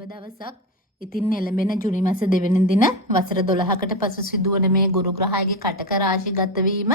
සුබ දවසක්. ඉතින් එළඹෙන ජුනි මාස 2 වෙනි දින වසර 12කට පසු සිදුවන මේ ගුරු ග්‍රහයගේ කටක රාශිගත වීම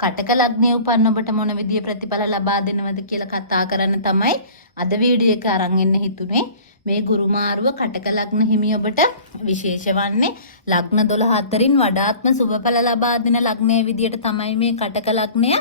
කටක ලග්නයේ උපන් ඔබට මොන විදිය ප්‍රතිඵල ලබා දෙනවද කියලා කතා කරන්න තමයි අද වීඩියෝ එක අරන් එන්න හිතුනේ. මේ ගුරු මාරුව කටක ලග්න හිමි ඔබට විශේෂ වන්නේ ලග්න 12 අතරින් වඩාත්ම සුබඵල ලබා දෙන ලග්නයේ විදියට තමයි මේ කටක ලග්නය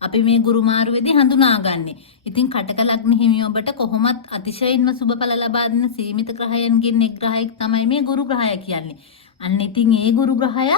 අපි මේ ගුරු මාරුවේදී හඳුනාගන්නේ. ඉතින් කටක ලග්න හිමි ඔබට කොහොමත් අතිශයින්ම සුබඵල ලබා දෙන සීමිත ග්‍රහයන්ගෙන් එක් ග්‍රහයක් තමයි මේ ගුරු ග්‍රහය කියන්නේ. අන්න ඉතින් ඒ ගුරු ග්‍රහය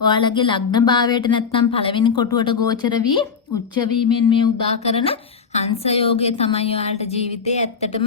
ඔයාලගේ ලග්න භාවයට නැත්නම් පළවෙනි කොටුවට ගෝචර වී උච්ච වීමෙන් මේ උදා කරන හංස යෝගය තමයි ඔයාලට ජීවිතේ ඇත්තටම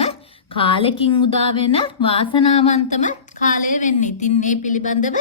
කාලෙකින් උදා වෙන වාසනාවන්තම කාලය වෙන්නේ. ඉතින් මේ පිළිබඳව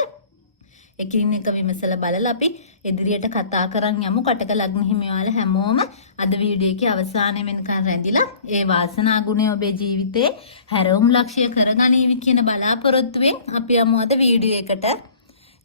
එකින් එක විමසලා බලලා අපි ඉදිරියට කතා කරන් යමු. කටක ලග්න හිමි ඔයාලා හැමෝම අද වීඩියෝ එකේ අවසානයේ වෙනකන් රැඳිලා ඒ වාසනා ගුණය ඔබේ ජීවිතේ හැරවුම් ලක්ෂ්‍ය කරගනීවි කියන බලාපොරොත්තුවෙන් අපි යමු අද වීඩියෝ එකට.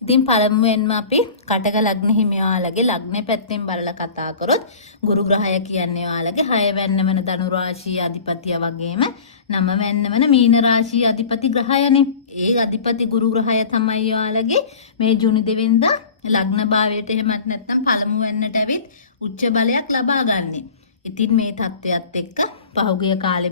ඉතින් පළමුවෙන්ම අපි කටක ලග්න හිමි ඔයාලගේ ලග්නේ පැත්තෙන් බලලා කතා කරොත් ගුරු ග්‍රහය කියන්නේ ඔයාලගේ 6 වෙන්න වෙන ධනු රාශිය අධිපතිය වගේම 9 වෙන්න වෙන මීන රාශිය අධිපති ග්‍රහයනේ. ඒ අධිපති ගුරු ග්‍රහය තමයි ඔයාලගේ මේ ජුනි 2 වෙනිදා ලග්න භාවයට එහෙමත් නැත්නම් පළමු වෙන්නට ඇවිත් උච්ච බලයක් ලබා ගන්නෙ. ඉතින් මේ தත්වයක් එක්ක පහුගිය කාලේ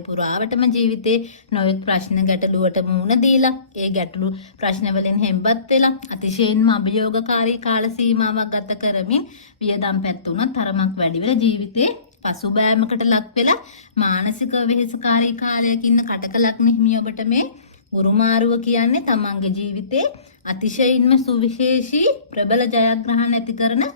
පුරාවටම ජීවිතේ නොයෙක් ප්‍රශ්න ගැටලුවට මුහුණ දීලා ඒ ගැටලු ප්‍රශ්න වලින් හෙම්බත් වෙලා අතිශයින්ම අභියෝගකාරී කාල සීමාවක් ගත කරමින් වියදම් පැත්තුණත් තරමක් වැඩි වෙලා ජීවිතේ පසුබෑමකට ලක් වෙලා මානසික වෙහෙසකාරී කාලයක ඉන්න කටක ලග්න හිමි ඔබට මේ ගුරු මාරුව කියන්නේ තමන්ගේ ජීවිතේ අතිශයින්ම සුවිශේෂී ප්‍රබල ජයග්‍රහණ ඇති කරන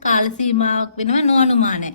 කාල සීමාවක් වෙනව නොඅනුමානයි.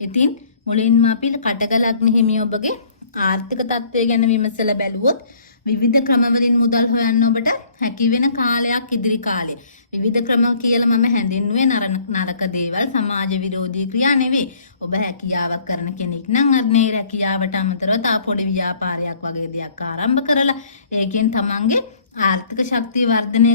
ඉතින් මුලින්ම අපි කටක ලග්න හිමි ඔබගේ ආර්ථික තත්ත්වය ගැන විමසලා බැලුවොත් විවිධ ක්‍රමවලින් මුදල් හොයන්න ඔබට හැකි වෙන කාලයක් ඉදිරි කාලේ. විවිධ ක්‍රම කියලා මම හැඳින්වුවේ නරක දේවල් සමාජ විරෝධී ක්‍රියා නෙවෙයි. ඔබ හැකියාවක් කරන කෙනෙක් නම් අර්නේ හැකියාවට අමතරව තා පොඩි ව්‍යාපාරයක් වගේ දෙයක් ආරම්භ කරලා ඒකෙන් තමන්ගේ ආර්ථික ශක්තිය වර්ධනය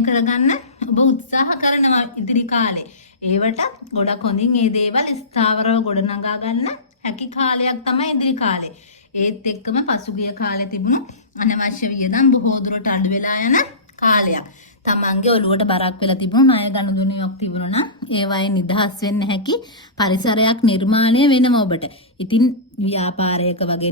කරගන්න ඔබ උත්සාහ කරනවා ඉදිරි කාලේ. ඒවට ගොඩක් හොඳින් මේ දේවල් ස්ථාවරව ගොඩනගා ගන්න හැකි කාලයක් තමයි ඉදිරි කාලේ. ඒත් එක්කම පසුගිය කාලේ තිබුණු අනවශ්‍ය වියදම් බොහෝ දුරට අඩු වෙලා යන කාලයක්. තමන්ගේ ඔළුවට බරක් වෙලා තිබුණු ණය ගනුදෙනුවක් තිබුණා නම් ඒවායින් නිදහස් වෙන්න හැකි පරිසරයක් නිර්මාණය වෙනවා ඔබට. ඉතින් ව්‍යාපාරයක වගේ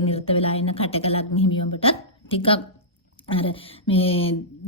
නිරත වෙලා ඉන්න කටක ලග්න හිමි ඔබට ටිකක් අර මේ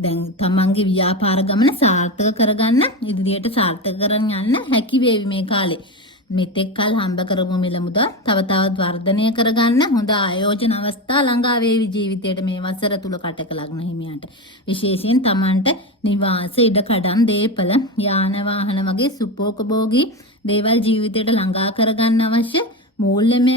දැන් තමන්ගේ ව්‍යාපාර ගමන සාර්ථක කරගන්න ඉදිරියට සාර්ථක කරගෙන යන්න හැකි වේවි මේ කාලේ. මෙතෙක් කල හම්බ කරමු මිල මුදල් තව තවත් වර්ධනය කරගන්න හොඳ ආයෝජන අවස්ථා ළඟා වේවි ජීවිතයට මේ වසර තුල කටක ලග්න හිමියන්ට. විශේෂයෙන් තමන්ට නිවාස ඉඩකඩම් දීපල යාන වාහන වගේ සුපෝකභෝගී දේවල් ජීවිතයට ළඟා කරගන්න අවශ්‍ය මූල්‍යමය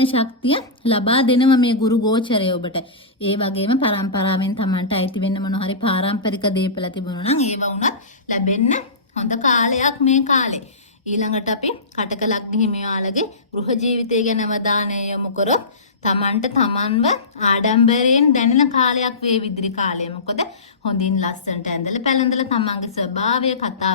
ශක්තිය ලබා දෙනවා මේ ගුරු ගෝචරය ඔබට. ඒ වගේම පරම්පරාවෙන් තමන්ට අයිති වෙන්න මොන හරි පාරම්පරික දේපල තිබුණා නම් ඒව වුණත් ලැබෙන්න හොඳ කාලයක් මේ කාලේ. ඊළඟට අපි කටක ලග්න හිමි ඔයාලගේ ගෘහ ජීවිතය ගැන අවධානය යොමු කරොත් තමන්ට තමන්ව ආඩම්බරයෙන් දැනෙන කාලයක් වේ විදිරි කාලය. මොකද හොඳින් ලස්සනට ඇඳලා පැළඳලා තමන්ගේ ස්වභාවය කතා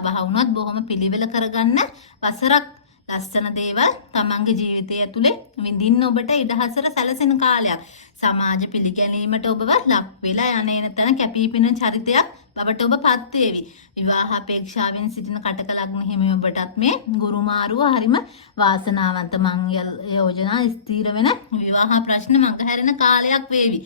බහ වුණත් බොහොම පිළිවෙල කරගන්න වසරක් ලස්සන දේවල් තමන්ගේ ජීවිතය ඇතුලේ විඳින්න ඔබට ඉඩහසර සැලසෙන කාලයක්. සමාජ පිළිගැනීමට ඔබව ලක් වෙලා යන එන තැන කැපිපෙනෙන චරිතයක් බවට ඔබ පත් වේවි. විවාහ අපේක්ෂාවෙන් සිටින කටක ලග්න හිමි ඔබටත් මේ ගුරු මාරුව හරිම වාසනාවන්ත මංගල යෝජනා ස්ථීර වෙන විවාහ ප්‍රශ්න මඟහැරෙන කාලයක් වේවි.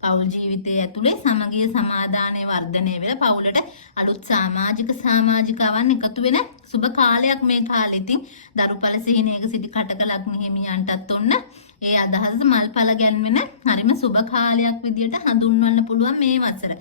පෞල් ජීවිතයේ ඇතුලේ සමගිය සමාදානයේ වර්ධනය වෙලා පෞලට අලුත් සමාජිකවන් එකතු වෙන සුබ කාලයක් මේ කාලෙ. ඉතින් දරුපල සිහිනයක සිටි කටක ලග්න හිමියන්ටත් ඔන්න ඒ අදහස මල්පල ගැන්වෙන හරිම සුබ කාලයක් විදියට හඳුන්වන්න පුළුවන් මේ වසර.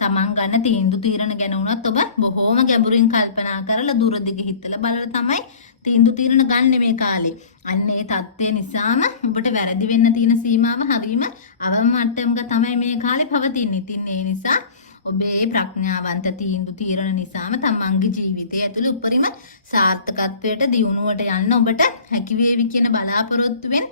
තමන් ගන්න තීන්දුව తీරන ගැන උනත් ඔබ බොහෝම ගැඹුරින් කල්පනා කරලා දුරදිග හිතලා බලලා තමයි තීන්දුව తీරන ගන්න මේ කාලේ. අන්න ඒ தත්ත්වය නිසාම ඔබට වැරදි වෙන්න තියෙන සීමාව හරීම අවම මට්ටමක තමයි මේ කාලේ පවතින්නේ. ඉතින් ඒ නිසා ඔබේ ප්‍රඥාවන්ත තීන්දුව తీරන නිසාම තමන්ගේ ජීවිතය ඇතුළේ උපරිම සාර්ථකත්වයට දියුණුවට යන්න ඔබට හැකි වේවි කියන බලාපොරොත්තුවෙන්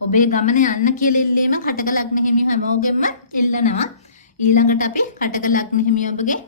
ඔබේ ගමන යන්න කියලා ඉල්ලීම කටක ලග්න හිමි හැමෝගෙම ඉල්ලනවා. ඊළඟට අපි කටක ලග්න හිමි ඔබගේ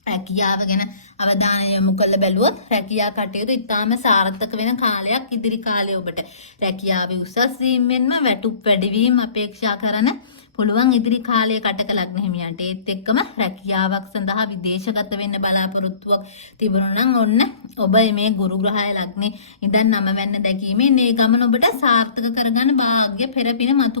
රැකියාව ගැන අවධානය යොමු කරලා බැලුවොත් රැකියා කටයුතු ඉතාම සාර්ථක වෙන කාලයක් ඉදිරි කාලේ ඔබට. රැකියාවේ උසස් වීමෙන්ම වැටුප් වැඩිවීම අපේක්ෂා කරන පුළුවන් ඉදිරි කාලයේ කටක ලග්න හිමියන්ට. ඒත් එක්කම රැකියාවක් සඳහා විදේශගත වෙන්න බලාපොරොත්තුවක් තිබුණා නම් ඔන්න ඔබ මේ ගුරු ග්‍රහය ලග්නේ ඉඳන් නම වෙන්න දැකීමේ මේ ගමන ඔබට සාර්ථක කරගන්න වාග්ය පෙරපින මතු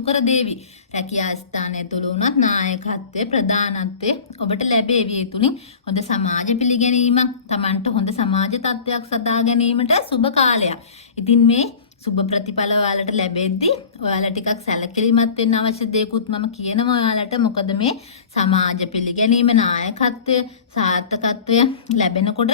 කර දේවි. රැකියා ස්ථානය තුළ උනත් නායකත්වයේ ප්‍රධානත්වයේ ඔබට ලැබේවි. ඒ තුලින් හොඳ සමාජ පිළිගැනීමක්, Tamanට හොඳ සමාජ තත්ත්වයක් සදා ගැනීමට සුබ කාලයක්. ඉතින් මේ සුබ ප්‍රතිඵල ඔයාලට ලැබෙද්දී ඔයාලා ටිකක් සැලකිලිමත් වෙන්න අවශ්‍ය දේකුත් මම කියනවා ඔයාලට. මොකද මේ සමාජ පිළිගැනීම, නායකත්වය, සාර්ථකත්වය ලැබෙනකොට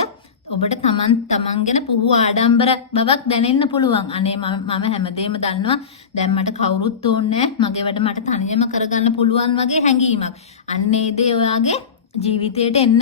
ඔබට තමන් ගැන පුහු ආඩම්බර බවක් දැනෙන්න පුළුවන්. අනේ මම හැමදේම දන්නවා. දැන් මට කවුරුත් ඕනේ නැහැ. මගේ වැඩ මට තනියම කරගන්න පුළුවන් වගේ හැඟීමක්. අන්නේ දේ ඔයාගේ ජීවිතයට එන්න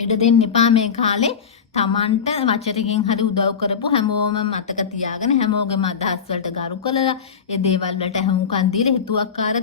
ඉඩ දෙන්න එපා මේ කාලේ. තමන්ට වචනකින් හරි උදව් කරපු හැමෝම මතක තියාගෙන හැමෝගේම අදහස් වලට ගරු කරලා ඒ දේවල් වලට හැමෝකන් දීලා හිතුවක්කාර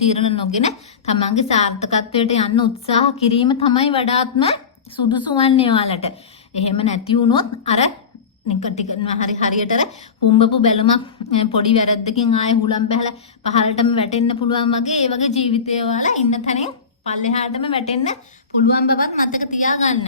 තීරණ නොගෙන තමන්ගේ සාර්ථකත්වයට යන්න උත්සාහ කිරීම තමයි වඩාත්ම සුදුසු වන්නේ ඔයාලට. එහෙම නැති වුණොත් අර හරියට අර හුම්බපු බැලුමක් පොඩි වැරද්දකින් ආයේ හුලම් බහලා පහළටම වැටෙන්න පුළුවන් වගේ ඒ වගේ ජීවිතය ඔයාලා ඉන්න තැනින් පල්ලෙහාටම වැටෙන්න පුළුවන් බවත් මතක තියාගන්න.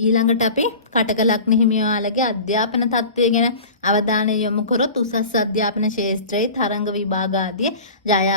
ඊළඟට අපි කටක ලග්න හිමියාලගේ අධ්‍යාපන තත්ත්වය ගැන අවධානය යොමු කරොත් උසස් අධ්‍යාපන ශාස්ත්‍රයේ තරංග විභාග ආදී ජය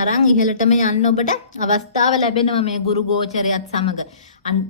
අරන් ඉහළටම යන්න ඔබට අවස්ථාව ලැබෙනවා මේ ගුරු ගෝචරයත් සමග.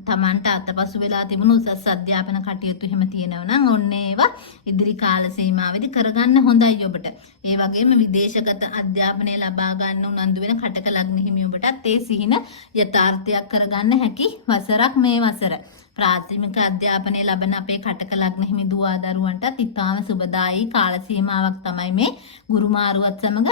තමන්ට අතපසු වෙලා තිබුණු උසස් අධ්‍යාපන කටයුතු එහෙම තියෙනවා නම් ඔන්න ඒවා ඉදිරි කාල සීමාවෙදි කරගන්න හොඳයි ඔබට. ඒ වගේම විදේශගත අධ්‍යාපනය ලබා ගන්න උනන්දු වෙන කටක ලග්න හිමි ඔබටත් ඒ සිහින යථාර්ථයක් කරගන්න හැකි වසරක් මේ වසර. ප්‍රාථමික අධ්‍යාපනය ලබන අපේ කටක ලග්න හිමි දුවා දරුවන්ටත් ඉතාම සුබදායී කාල සීමාවක් තමයි මේ ගුරු මාරුවත් සමග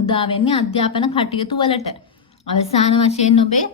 උදා වෙන්නේ අධ්‍යාපන කටයුතු වලට. අවසාන වශයෙන් ඔබේ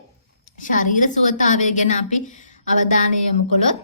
ශරීර සුවතාවය ගැන අපි අවධානය යොමු කළොත්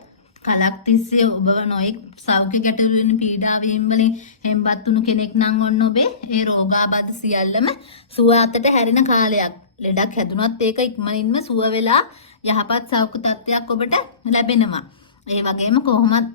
කලක් තිස්සේ ඔබ නොයෙක් සෞඛ්‍ය ගැටලු වෙන පීඩාවීම් වලින් හෙම්බත් වුණු කෙනෙක් නම් ඔන්න ඔබේ ඒ රෝගාබාධ සියල්ලම සුව අතට හැරෙන කාලයක්. ලෙඩක් හැදුනත් ඒක ඉක්මනින්ම සුව වෙලා යහපත් සෞඛ්‍ය තත්ත්වයක් ඔබට ලැබෙනවා. ඒ වගේම කොහොමත්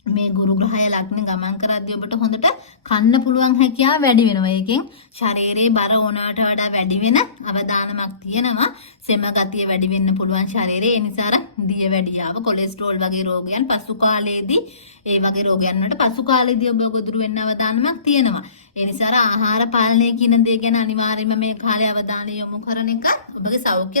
මේ ගුරු ග්‍රහය ලග්න ගමන් කරද්දී ඔබට හොඳට කන්න පුළුවන් හැකියාව වැඩි වෙනවා. ඒකෙන් ශරීරයේ බර ඕනවට වඩා වැඩි වෙන අවදානමක් තියෙනවා. සෙම ගතිය වැඩි වෙන්න පුළුවන් ශරීරයේ. ඒ නිසා දිය වැඩියාව, කොලෙස්ටරෝල් වගේ රෝගයන් පසු කාලයේදී ඒ වගේ රෝගයන් වලට පසු කාලයේදී ඔබ ගොදුරු වෙන්න අවදානමක් තියෙනවා. ඒ නිසා ආහාර පාලනය කියන දේ ගැන අනිවාර්යයෙන්ම මේ කාලේ අවධානය යොමු කරන එක ඔබගේ සෞඛ්‍ය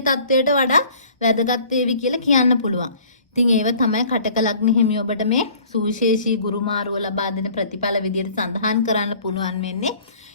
තත්ත්වයට වඩා වැදගත් වේවි කියලා කියන්න පුළුවන්. ඉතින් ඒව තමයි කටක ලග්න හිමි ඔබට මේ සුවිශේෂී ගුරු මාරුව ලබා දෙන ප්‍රතිඵල විදිහට සඳහන් කරන්න පුළුවන් වෙන්නේ.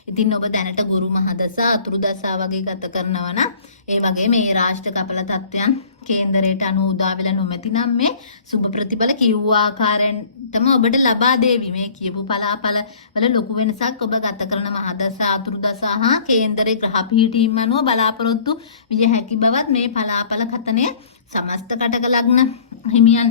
ඉතින් ඔබ දැනට ගුරු මහදසා අතුරු දසා වගේ ගත කරනවා නම් ඒ වගේ මේ රාෂ්ට්‍ර කපල තත්වයන් කේන්දරයට අනුව උදා වෙලා නොමැති නම් මේ සුබ ප්‍රතිඵල කිව්ව ආකාරයෙන්ම ඔබට ලබා දෙවි. මේ කියපු පලාපල වල ලොකු වෙනසක් ඔබ ගත කරන මහදසා අතුරු දසා හා කේන්දරේ ග්‍රහ පිහිටීම් අනුව බලාපොරොත්තු විය හැකි බවත් මේ පලාපල කතනය සමස්ත කටක ලග්න හිමියන්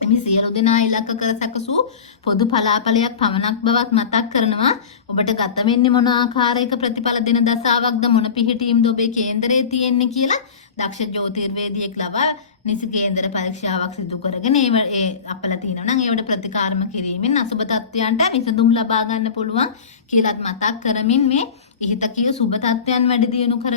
මේ සියලු දෙනා ඉලක්ක කර සැකසූ පොදු පලාපලයක් පමණක් බවත් මතක් කරනවා. ඔබට ගත වෙන්නේ මොන ආකාරයක ප්‍රතිඵල දෙන දසාවක්ද, මොන පිහිටීම්ද ඔබේ කේන්දරේ තියෙන්නේ කියලා දක්ෂ ජ්‍යොතිර්වේදියෙක් ලබා නිසි කේන්දර පරීක්ෂාවක් සිදු කරගෙන ඒ අපල තියෙනවා නම් ඒවට ප්‍රතිකාරම කිරීමෙන් අසුබ තත්ත්වයන්ට විසඳුම් ලබා ගන්න පුළුවන් කියලාත් මතක් කරමින් මේ ඉහිත කිය සුබ තත්ත්වයන් වැඩි දියුණු කර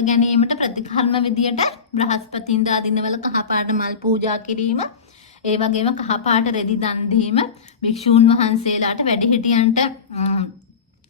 ගැනීමට ප්‍රතිකර්ම විදියට බ්‍රහස්පතින්දා දිනවල කහපාට මල් පූජා කිරීම, ඒ වගේම කහපාට රෙදි දන් දීම, භික්ෂූන් වහන්සේලාට වැඩිහිටියන්ට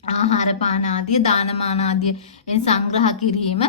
ආහාර පාන ආදී දානමාන ආදී සංග්‍රහ කිරීම,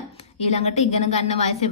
ඊළඟට ඉගෙන ගන්න වයසේ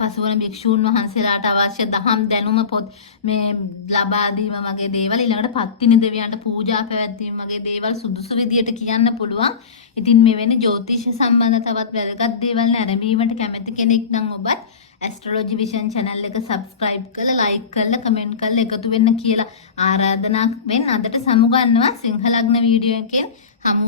පසුවන භික්ෂූන් වහන්සේලාට අවශ්‍ය දහම් දැනුම පොත් මේ ලබා දීම වගේ දේවල්, ඊළඟට පත්තිනි දෙවියන්ට පූජා පැවැත්වීම වගේ දේවල් සුදුසු විදියට කියන්න පුළුවන්. ඉතින් මෙවැනි ජ්‍යොතිෂ සම්බන්ධ තවත් වැදගත් දේවල් නැරඹීමට කැමති කෙනෙක් නම් ඔබත් ඇස්ට්‍රොලොජි විෂන් channel එක subscribe කරලා like කරලා comment කරලා එකතු වෙන්න කියලා ආරාධනා වෙන්න අදට සමුගන්නවා. සිංහ ලග්න වීඩියෝ එකෙන් හමු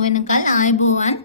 වෙනකල් ආයුබෝවන්.